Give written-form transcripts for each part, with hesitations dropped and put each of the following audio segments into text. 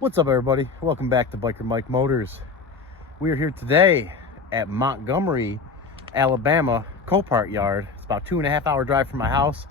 What's up, everybody? Welcome back to Biker Mike Motors. We are here today at Montgomery, Alabama Copart Yard. It's about 2.5 hour drive from my house.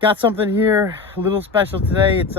Got something here a little special today. It's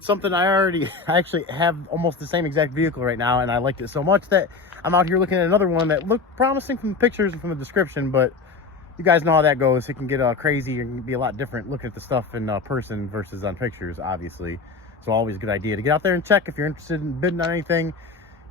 something I actually have almost the same exact vehicle right now, and I liked it so much that I'm out here looking at another one that looked promising from the pictures and from the description, but you guys know how that goes. It can get crazy and be a lot different looking at the stuff in person versus on pictures, obviously. So always a good idea to get out there and check if you're interested in bidding on anything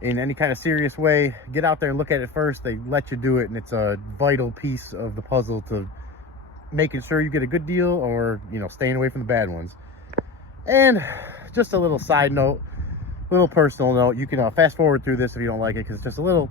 in any kind of serious way. Get out there and look at it first. They let you do it, and it's a vital piece of the puzzle to making sure you get a good deal or, you know, staying away from the bad ones. And just a little side note, little personal note, you can fast forward through this if you don't like it, because it's just a little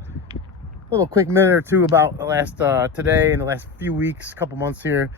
quick minute or two about the last today and the last few weeks, couple months here.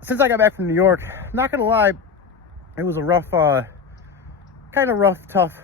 Since I got back from New York, not gonna lie, it was a rough kind of rough, tough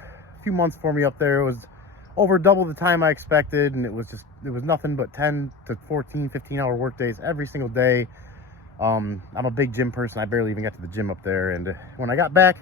few months for me up there. It was over double the time I expected, and it was nothing but 10 to 14, 15-hour work days every single day. I'm a big gym person. I barely even got to the gym up there, and when I got back,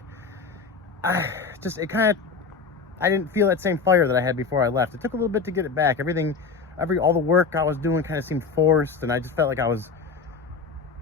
I didn't feel that same fire that I had before I left. It took a little bit to get it back. All the work I was doing kind of seemed forced, and I just felt like I was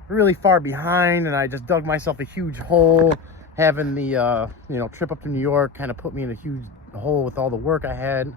really far behind, and I just dug myself a huge hole. Having the trip up to New York kind of put me in a huge hole with all the work I had.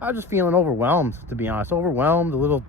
I was just feeling overwhelmed, to be honest. Overwhelmed, a little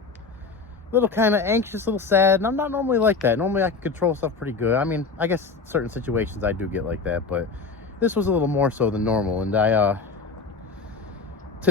kind of anxious, a little sad. And I'm not normally like that. Normally I can control stuff pretty good. I mean, I guess certain situations I do get like that, but this was a little more so than normal. And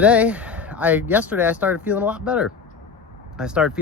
yesterday I started feeling a lot better. I started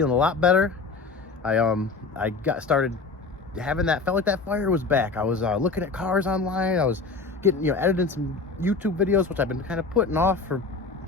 having felt like that fire was back. I was looking at cars online. I was getting, editing some YouTube videos, which I've been kind of putting off for,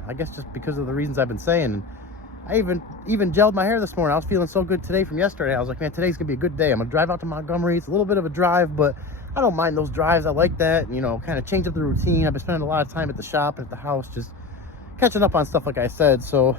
I guess, just because of the reasons I've been saying. And I even gelled my hair this morning. I was feeling so good today from yesterday. I was like, man, today's gonna be a good day. I'm gonna drive out to Montgomery. It's a little bit of a drive, but I don't mind those drives. I like that, kind of change up the routine. I've been spending a lot of time at the shop and at the house, just catching up on stuff, like I said. So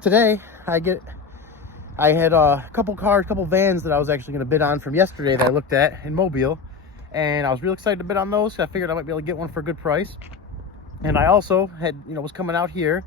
today I had a couple vans that I was actually going to bid on from yesterday that I looked at in Mobile, and I was real excited to bid on those. I figured I might be able to get one for a good price. And I also had, was coming out here.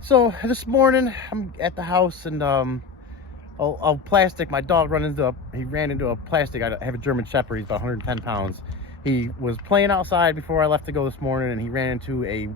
So this morning I'm at the house, and a plastic, my dog ran into a plastic. I have a German Shepherd. He's about 110 pounds. He was playing outside before I left to go this morning, and he ran into a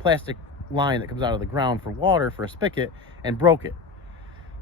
plastic line that comes out of the ground for water for a spigot and broke it.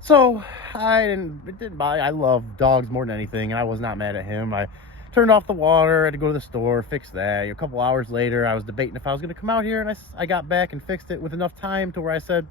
So it didn't bother. I love dogs more than anything, and I was not mad at him. I turned off the water, I had to go to the store, fix that. A couple hours later, I was debating if I was going to come out here, and I got back and fixed it with enough time to where I said,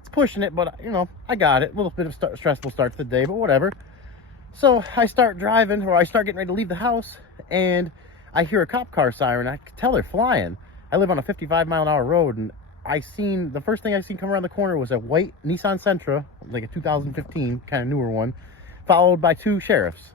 it's pushing it, but I got it. A little bit of stressful start to the day, but whatever. So I start driving, or I start getting ready to leave the house, and I hear a cop car siren. I could tell they're flying. I live on a 55-mile-an-hour road, and the first thing I seen come around the corner was a white Nissan Sentra, like a 2015 kind of newer one, followed by two sheriffs,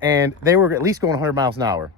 and they were at least going 100 miles an hour.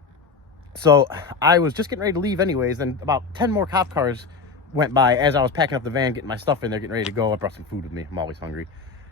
So I was just getting ready to leave anyways, and about 10 more cop cars went by as I was packing up the van, getting my stuff in there, getting ready to go. I brought some food with me. I'm always hungry.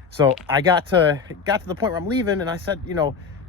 So I got to the point where I'm leaving, and I said,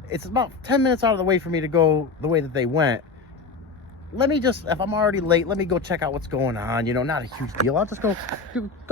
it's about 10 minutes out of the way for me to go the way that they went. If I'm already late, let me go check out what's going on. Not a huge deal. I'll just go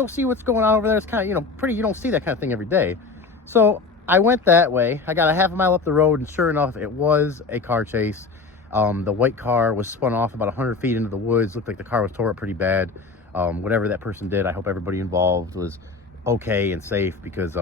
see what's going on over there. It's kind of, pretty, you don't see that kind of thing every day. So I went that way. I got a half a mile up the road, and sure enough, it was a car chase. The white car was spun off about 100 feet into the woods. Looked like the car was tore up pretty bad. Whatever that person did, I hope everybody involved was okay and safe, because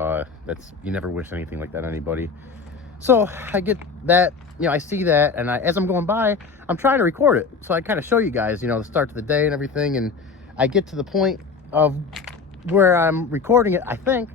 you never wish anything like that on anybody. So I get that, I see that, and as I'm going by, I'm trying to record it, so I kind of show you guys, the start of the day and everything. And I get to the point of where I'm recording it. I think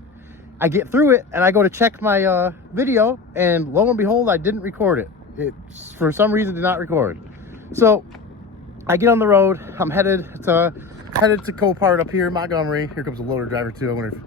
I get through it, and I go to check my video, and lo and behold, I didn't record it. It for some reason did not record. So I get on the road. I'm headed to Copart up here in Montgomery. Here comes a loader driver too. I wonder if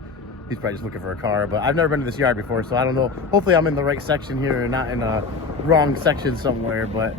he's probably just looking for a car, but I've never been to this yard before, so I don't know. Hopefully I'm in the right section here and not in a wrong section somewhere. But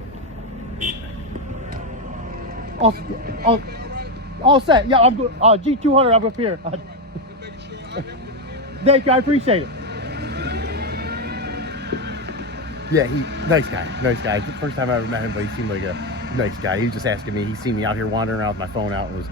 all set. Yeah, I'm good. G200, I'm up here. Thank you, I appreciate it. Yeah, nice guy, nice guy. The first time I ever met him, but he seemed like a nice guy. He was just asking me. He seen me out here wandering around with my phone out and was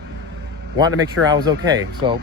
wanting to make sure I was okay. So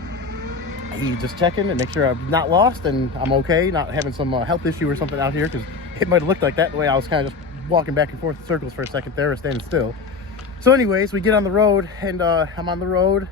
he just checking and make sure I'm not lost and I'm okay, not having some health issue or something out here, because it might have looked like that the way I was kind of just walking back and forth in circles for a second there, or standing still. So anyways, we get on the road, and I'm on the road,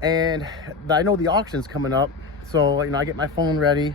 and I know the auction's coming up, so you know, I get my phone ready,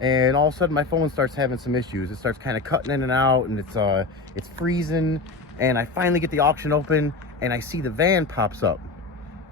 and all of a sudden my phone starts having some issues. It starts kind of cutting in and out, and it's freezing. And I finally get the auction open, and I see the van pops up,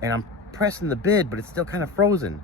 and I'm pressing the bid, but it's still kind of frozen,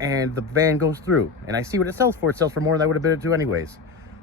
and the van goes through, and I see what it sells for. It sells for more than I would have bid it to anyways.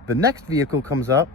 The next vehicle comes up,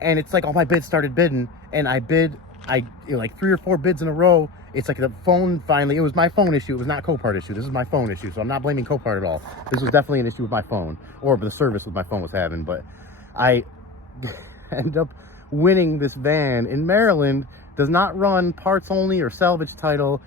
and it's like all my bids started bidding, and like 3 or 4 bids in a row. It's like the phone finally, it was my phone issue. It was not Copart issue. This is my phone issue. So I'm not blaming Copart at all. This was definitely an issue with my phone, or the service with my phone was having. But I end up winning this van in Maryland. Does not run parts only or salvage title,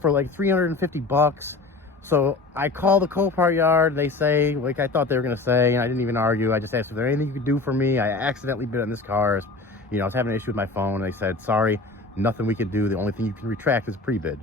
for like $350. So I call the Copart yard. They say, like I thought they were going to say, and I didn't even argue. I just asked if there anything you could do for me. I accidentally bid on this car. You know, I was having an issue with my phone. They said, sorry, nothing we can do. The only thing you can retract is pre-bid.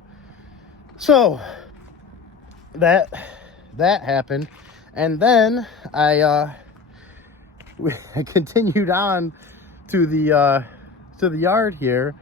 So that happened. And then I continued on to the yard here,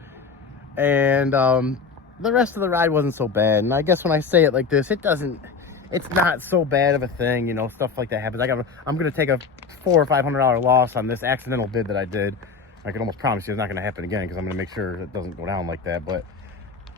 and the rest of the ride wasn't so bad. And I guess when I say it like this, it's not so bad of a thing, you know. Stuff like that happens. I'm gonna take a $400 or $500 loss on this accidental bid that I did. I can almost promise you it's not gonna happen again, because I'm gonna make sure it doesn't go down like that. But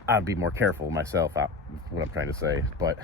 I'll be more careful myself, what I'm trying to say. But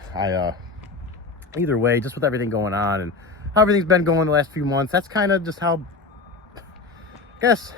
either way, just with everything going on and how everything's been going the last few months, that's kind of just how, guess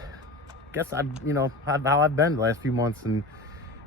I've, you know, how I've been the last few months. And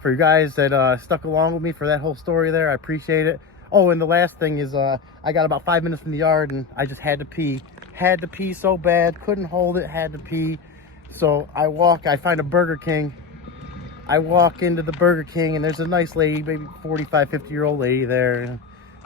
for you guys that stuck along with me for that whole story there, I appreciate it. Oh, and the last thing is, I got about 5 minutes from the yard, and I just had to pee so bad, couldn't hold it, had to pee. So I find a Burger King. I walk into the Burger King, and there's a nice lady, maybe 45, 50-year-old lady there. And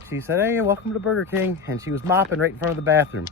she said, hey, welcome to Burger King. And she was mopping right in front of the bathroom.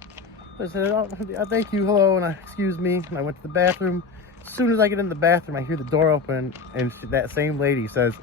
I said, oh, thank you, hello, and excuse me. And I went to the bathroom. As soon as I get in the bathroom, I hear the door open, and that same lady says,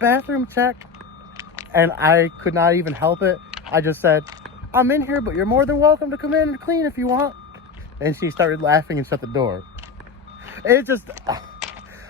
bathroom check. And I could not even help it. I just said, I'm in here, but you're more than welcome to come in and clean if you want. And she started laughing and shut the door. It just,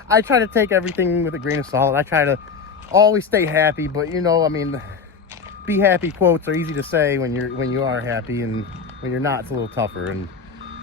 I try to take everything with a grain of salt. I try to always stay happy, but you know, I mean, be happy quotes are easy to say when you are happy, and when you're not, it's a little tougher. And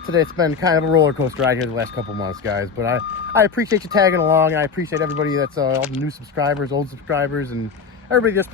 today it's been kind of a roller coaster ride here the last couple months, guys. But I appreciate you tagging along, and I appreciate everybody that's all the new subscribers, old subscribers, and everybody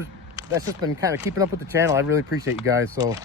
that's just been kind of keeping up with the channel. I really appreciate you guys. So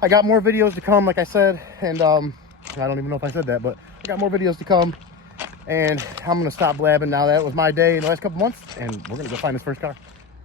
I got more videos to come, like I said, and I don't even know if I said that, but I got more videos to come. And I'm gonna stop blabbing now. That was my day in the last couple months, and we're gonna go find this first car.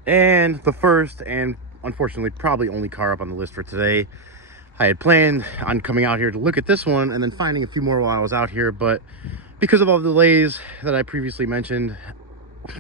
And the first, and unfortunately probably only car up on the list for today. I had planned on coming out here to look at this one and then finding a few more while I was out here, but because of all the delays that I previously mentioned,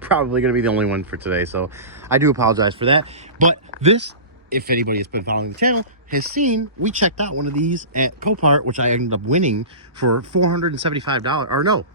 probably gonna be the only one for today. So I do apologize for that. But this, if anybody has been following the channel, has seen we checked out one of these at Copart, which I ended up winning for $475. Or no,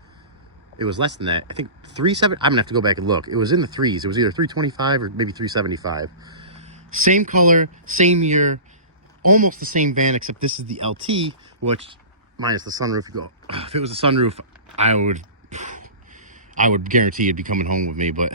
it was less than that. I think $370. I'm gonna have to go back and look. It was in the threes. It was either $325 or maybe $375. Same color, same year, almost the same van, except this is the LT, which minus the sunroof. You go, if it was a sunroof, I would guarantee it'd be coming home with me. But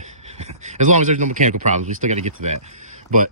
as long as there's no mechanical problems, we still got to get to that. But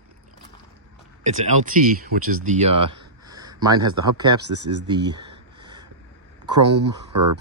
it's an LT, which is the mine has the hubcaps. This is the chrome, or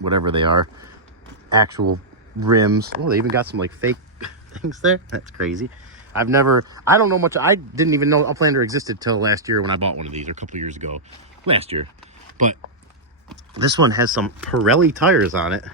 whatever they are, actual rims. Oh, they even got some like fake things there. That's crazy. I don't know much. I didn't even know Uplander existed till last year when I bought one of these, or a couple years ago, last year. But this one has some Pirelli tires on it,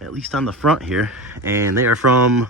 at least on the front here, and they are from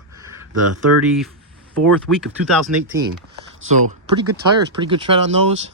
the 34th week of 2018. So pretty good tires, pretty good tread on those.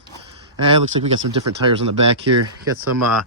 And it looks like we got some different tires on the back here. Got some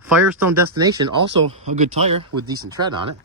Firestone Destination, also a good tire with decent tread on it.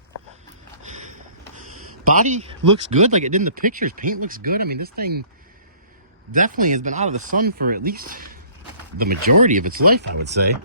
Body looks good like it did in the pictures. Paint looks good. I mean, this thing definitely has been out of the sun for at least the majority of its life, I would say.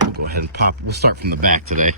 We'll go ahead and pop. We'll start from the back today.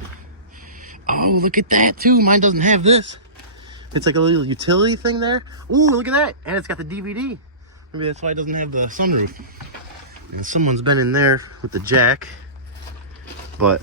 Oh, look at that too. Mine doesn't have this. It's like a little utility thing there. Ooh, look at that. And it's got the DVD. Maybe that's why it doesn't have the sunroof. And someone's been in there with the jack. But,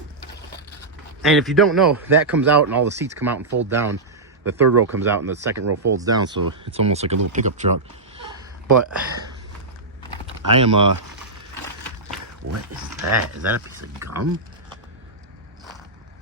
and if you don't know, that comes out and all the seats come out and fold down. The third row comes out and the second row folds down. So it's almost like a little pickup truck. But I am, what is that? Is that a piece of gum?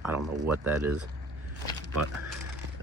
I don't know what that is, but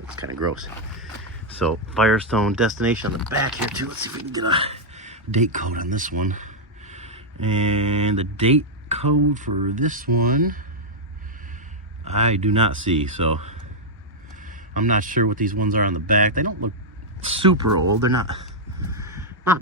it's kind of gross. So Firestone destination on the back here too. Let's see if we can get a date code on this one. And the date code for this one, I do not see. So I'm not sure what these ones are on the back. They don't look super old. They're not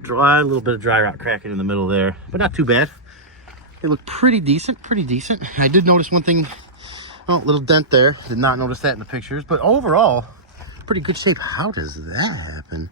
dry. A little bit of dry rot cracking in the middle there, but not too bad. They look pretty decent, I did notice one thing. Oh, little dent there. Did not notice that in the pictures, but overall, pretty good shape. How does that happen?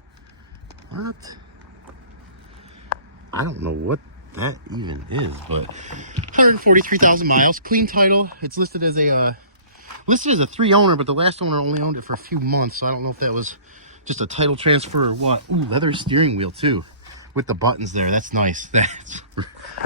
What? I don't know what that even is, but 143,000 miles, clean title. It's listed as a 3 owner, but the last owner only owned it for a few months, so I don't know if that was just a title transfer or what. Ooh, leather steering wheel too, with the buttons there. That's nice. That's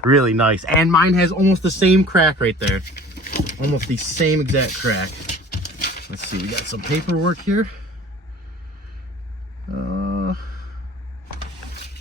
really nice. And mine has almost the same crack right there. Almost the same exact crack. Let's see, we got some paperwork here. Oh,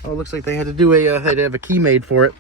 it looks like they had to do had to have a key made for it.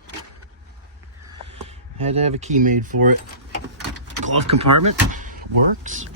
Glove compartment works.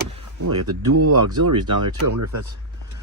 Oh, they have the dual auxiliaries down there too. I wonder if that's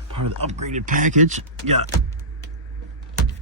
part of the upgraded package. Yeah,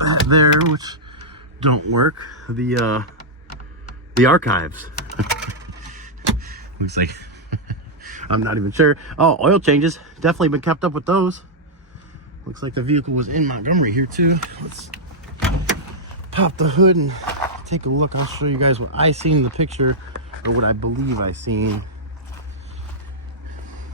that there, which don't work. The archives. Looks like I'm not even sure. Oh, oil changes. Definitely been kept up with those. Looks like the vehicle was in Montgomery here too. Let's pop the hood and take a look. I'll show you guys what I seen in the picture, or what I believe I seen.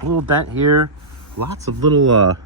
A little dent here. Lots of little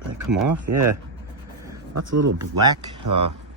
that come off, yeah. Lots of little black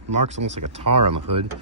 marks, almost like a tar on the hood.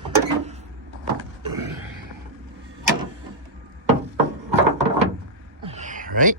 Right,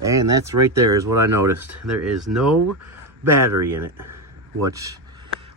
and that's right there is what I noticed. There is no battery in it, which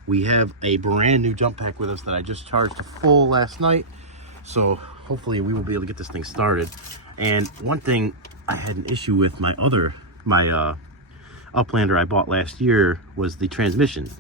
we have a brand new jump pack with us that I just charged to full last night, so hopefully we will be able to get this thing started. And one thing I had an issue with my Uplander I bought last year was the transmission,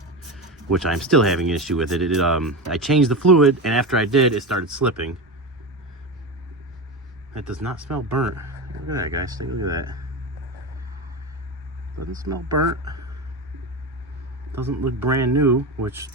which I'm still having an issue with it. I changed the fluid, and after I did, it started slipping. That does not smell burnt. Look at that, guys. Take a look at that. Doesn't smell burnt. Doesn't look brand new, which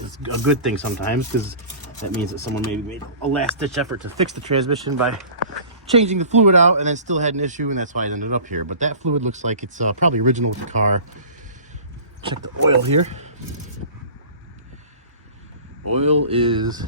is a good thing sometimes, because that means that someone maybe made a last-ditch effort to fix the transmission by changing the fluid out and then still had an issue, and that's why it ended up here. But that fluid looks like it's probably original with the car. Check the oil here. Oil is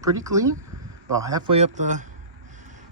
pretty clean, about halfway up the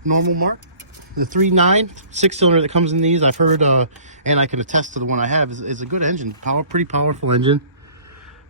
normal mark. The 3.9 6-cylinder that comes in these, I've heard, and I can attest to the one I have, is a good engine. Pretty powerful engine.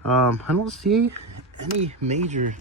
I don't see any major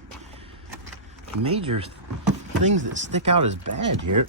things that stick out as bad here.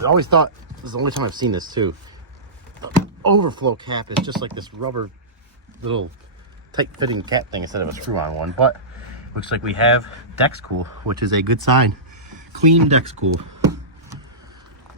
I always thought, this is the only time I've seen this too, the overflow cap is just like this rubber little tight-fitting cap thing instead of a screw-on one. But looks like we have Dexcool, which is a good sign. Clean Dexcool.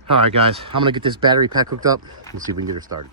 All right, guys, I'm gonna get this battery pack hooked up. We'll see if we can get her started.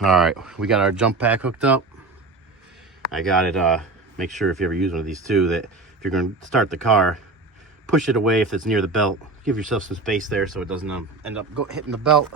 All right, we got our jump pack hooked up. I got it. Make sure if you ever use one of these too, that if you're gonna start the car, push it away if it's near the belt. Give yourself some space there so it doesn't end up hitting the belt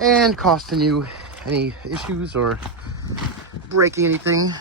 and costing you any issues or breaking anything.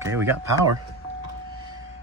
Okay, we got power.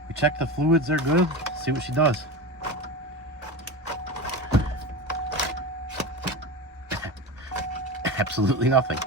We checked the fluids, they're good. Let's see what she does. Absolutely nothing.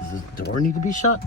Does this door need to be shut?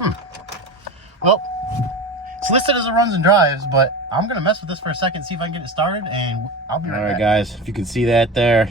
Well, it's listed as a runs and drives, but I'm gonna mess with this for a second, see if I can get it started, and I'll be right back. All right, guys, if you can see that there,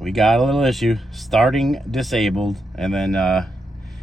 we got a little issue. Starting disabled, and then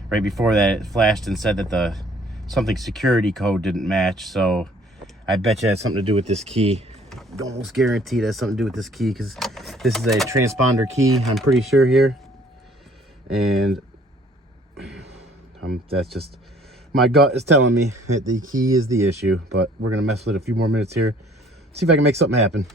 right before that, it flashed and said that the something security code didn't match. So I bet you it has something to do with this key. Almost guaranteed it has something to do with this key, because this is a transponder key, I'm pretty sure here, and that's just, my gut is telling me that the key is the issue. But we're gonna mess with it a few more minutes here, see if I can make something happen.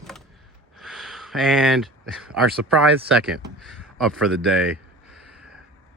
And our surprise second up for the day.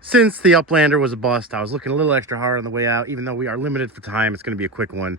Since the Uplander was a bust, I was looking a little extra hard on the way out. Even though we are limited for time, it's going to be a quick one.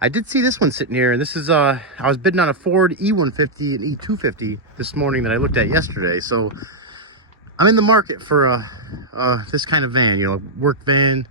I did see this one sitting here, and this is I was bidding on a Ford E150 and E250 this morning that I looked at yesterday. So I'm in the market for this kind of van, you know, work van.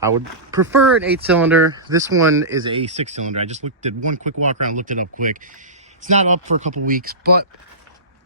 I would prefer an 8-cylinder. This one is a 6-cylinder. I just did one quick walk around, looked it up quick. It's not up for a couple weeks, but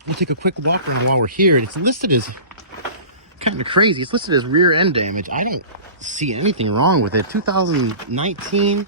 we'll take a quick walk around while we're here. It's listed as kind of crazy. It's listed as rear end damage. I don't see anything wrong with it. 2019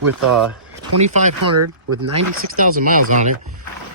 with 2500 with 96,000 miles on it,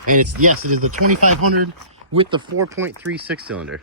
and it's, yes, it is the 2500 with the 4.36 cylinder,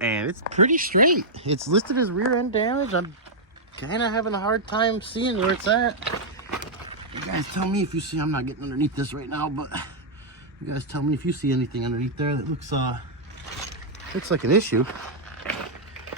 and it's pretty straight. It's listed as rear end damage. I'm kind of having a hard time seeing where it's at. You guys tell me if you see. I'm not getting underneath this right now, but you guys tell me if you see anything underneath there that looks like an issue.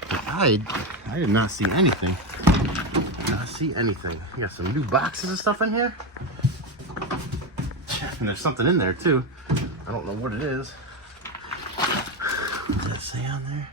But I did not see anything. Did not see anything. You got some new boxes and stuff in here, and there's something in there too. I don't know what it is. What does that say on there?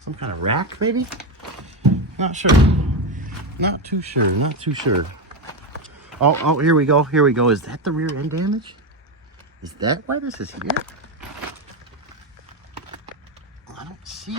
Some kind of rack, maybe? Not sure. Not too sure. Not too sure. Oh, here we go. Here we go. Is that the rear end damage? Is that why this is here? I don't see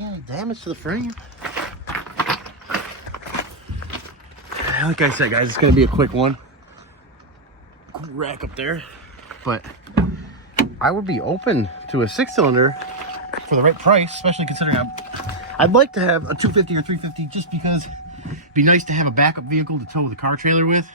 any damage to the frame. Like I said, guys, it's gonna be a quick one. Cool rack up there, but I would be open to a 6-cylinder for the right price, especially considering I'd like to have a 250 or 350 just because it'd be nice to have a backup vehicle to tow the car trailer with.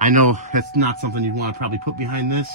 I know that's not something you'd want to probably put behind this,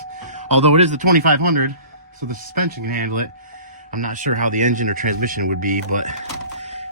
although it is the 2500, so the suspension can handle it. I'm not sure how the engine or transmission would be, but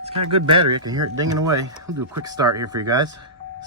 it's got a good battery. I can hear it dinging away. I'll do a quick start here for you guys,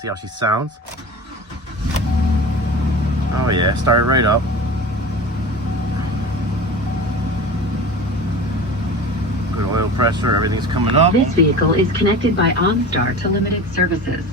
see how she sounds. Oh yeah, started right up. Good oil pressure, everything's coming up. This vehicle is connected by OnStar to limited services.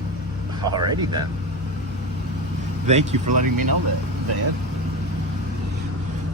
Alrighty then. Thank you for letting me know that, Dad.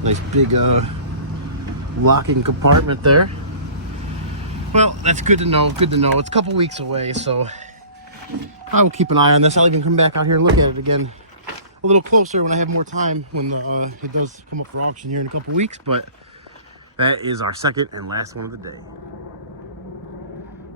Nice big locking compartment there. Well, that's good to know. Good to know. It's a couple weeks away, so I will keep an eye on this. I'll even come back out here and look at it again a little closer when I have more time, when it does come up for auction here in a couple weeks. But that is our second and last one of the day.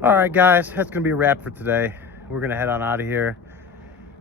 All right, guys, that's gonna be a wrap for today. We're gonna head on out of here.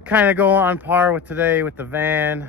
Kind of go on par with today with the van.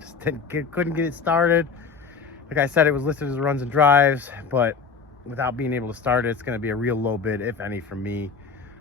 Just couldn't get it started. Like I said, it was listed as runs and drives, but without being able to start it, it's going to be a real low bid, if any, from me.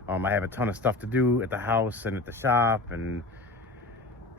I have a ton of stuff to do at the house and at the shop, and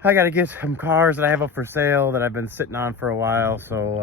I got to get some cars that I have up for sale that I've been sitting on for a while. So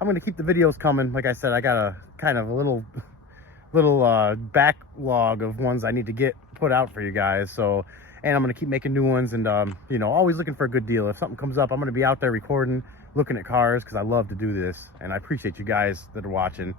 I'm going to keep the videos coming. Like I said, I got a kind of a little backlog of ones I need to get put out for you guys. So, and I'm going to keep making new ones, and you know, always looking for a good deal. If something comes up, I'm going to be out there recording, looking at cars, because I love to do this, and I appreciate you guys that are watching.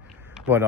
But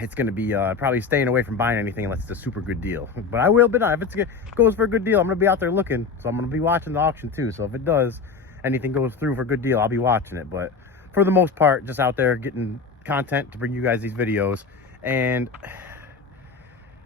it's going to be probably staying away from buying anything unless it's a super good deal. But I will bid on it. If it goes for a good deal, I'm going to be out there looking. So I'm going to be watching the auction too. So if it does, anything goes through for a good deal, I'll be watching it. But for the most part, just out there getting content to bring you guys these videos. And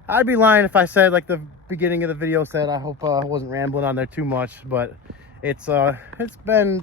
I'd be lying if I said, like the beginning of the video said, I hope I wasn't rambling on there too much. But it's been,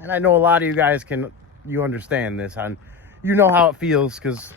and I know a lot of you guys you understand this, and you know how it feels, because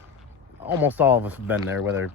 almost all of us have been there, whether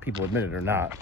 people admit it or not.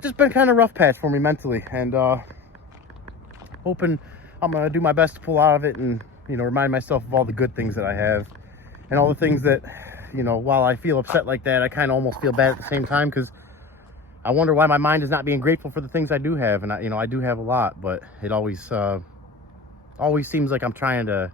Just been kind of rough patch for me mentally, and we'll hoping I'm gonna do my best to pull out of it and, you know, remind myself of all the good things that I have and all the things that, you know, while I feel upset like that, I kind of almost feel bad at the same time, because I wonder why my mind is not being grateful for the things I do have. And I do have a lot, but it always seems like I'm trying to,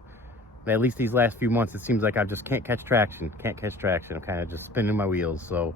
at least these last few months, it seems like I just can't catch traction. I'm kind of just spinning my wheels. So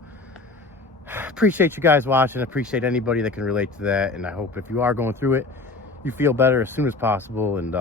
appreciate you guys watching. Appreciate anybody that can relate to that. And I hope if you are going through it, you feel better as soon as possible. And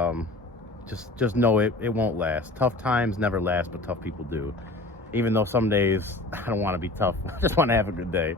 just know it won't last. Tough times never last, but tough people do. Even though some days I don't want to be tough. I just want to have a good day.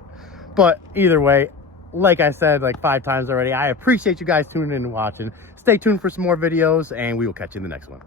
But either way, like I said like 5 times already, I appreciate you guys tuning in and watching. Stay tuned for some more videos, and we will catch you in the next one.